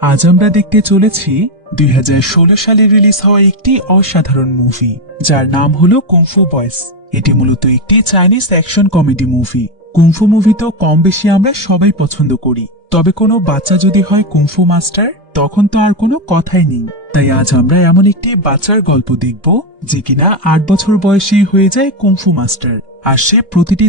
আজ আমরা দেখতে চলেছি 2016 সালে রিলিজ হওয়া একটি অসাধারণ মুভি, যার নাম হলো কুংফু বয়েজ। এটি মূলত একটি Chinese action comedy movie. Kung fu movie তো কম বেশি আমরা সবাই পছন্দ করি, তবে কোনো বাচ্চা যদি হয় কুংফু মাস্টার, তখন তো আর কোনো কথাই নেই। তাই আজ আমরা এমন একটি বাচ্চার গল্প দেখব যে কিনা 8 বছর বয়সেই হয়ে যায় কুংফু মাস্টার। আর সে প্রতিটি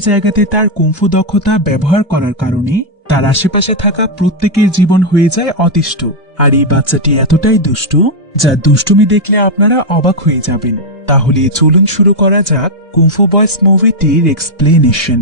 জায়গাতে তার কুংফু দক্ষতা ব্যবহার করার কারণে তার আশেপাশে থাকা প্রত্যেকের জীবন হয়ে যায় অতিষ্ঠ। আর এই বাচ্চাটি এতটাই দুষ্টু, যা দুষ্টুমি দেখলে আপনারা অবাক হয়ে যাবেন। তাহলে চলুন শুরু করা যাক কুংফু বয়েজ মুভিটির এক্সপ্লেনেশন।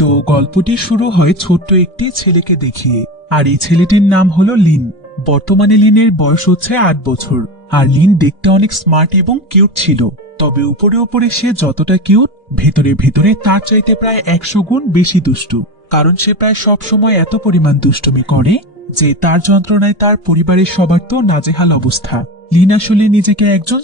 তো গল্পটি শুরু হয় ছোট্ট একটি ছেলেকে দেখিয়ে, আর এই ছেলেটির নাম হলো লিন। বর্তমানে লিনের বয়স হচ্ছে 8 বছর। আর লিন দেখতে অনেক স্মার্ট এবং কিউট ছিল, তবে উপরে উপরে সে যতটা কিউট, ভেতরে ভেতরে তার চাইতে প্রায় 100 গুণ বেশি দুষ্টু। কারণ সে প্রায় সব সময় এত পরিমাণ দুষ্টুমি করে যে তার যন্ত্রণায় তার পরিবারের সবার তো নাজেহাল অবস্থা। লিন আসলে নিজেকে একজন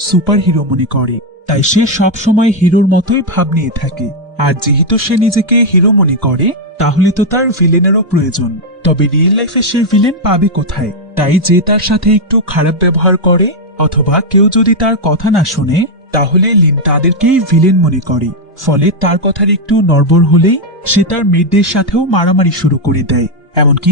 সুপার হিরো মনে করে, তাই সে সব সময় হিরোর মতোই ভাব নিয়ে থাকে। আর যেহেতু সে নিজেকে হিরো মনে করে, তাহলে তো তার ভিলেনেরও প্রয়োজন। তবে রিয়েল লাইফে সে ভিলেন পাবে কোথায়? তাই যে তার সাথে একটু খারাপ ব্যবহার করে অথবা কেউ যদি তার কথা না শুনে, তাহলে লিন তাদেরকেই ভিলেন মনে করে। ফলে তার কথার একটু নড়বড় হলেই সে তার মেয়েদের সাথেও মারামারি শুরু করে দেয়। এমনকি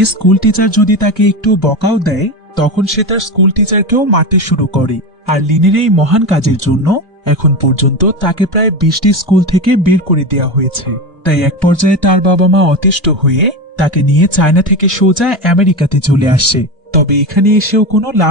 স্কুল টিচার যদি তাকে একটু বকাও দেয়, তখন সে তার স্কুল টিচারকেও মারতে শুরু করে। আর লিনের এই মহান কাজের জন্য এখন পর্যন্ত তাকে প্রায় 20টি স্কুল থেকে বের করে দেওয়া হয়েছে। তাই এক পর্যায়ে তার বাবা মা অতিষ্ঠ হয়ে তাকে নিয়ে চায়না থেকে সোজা আমেরিকাতে চলে আসে। তবে এখানে এসেও কোনো লাভ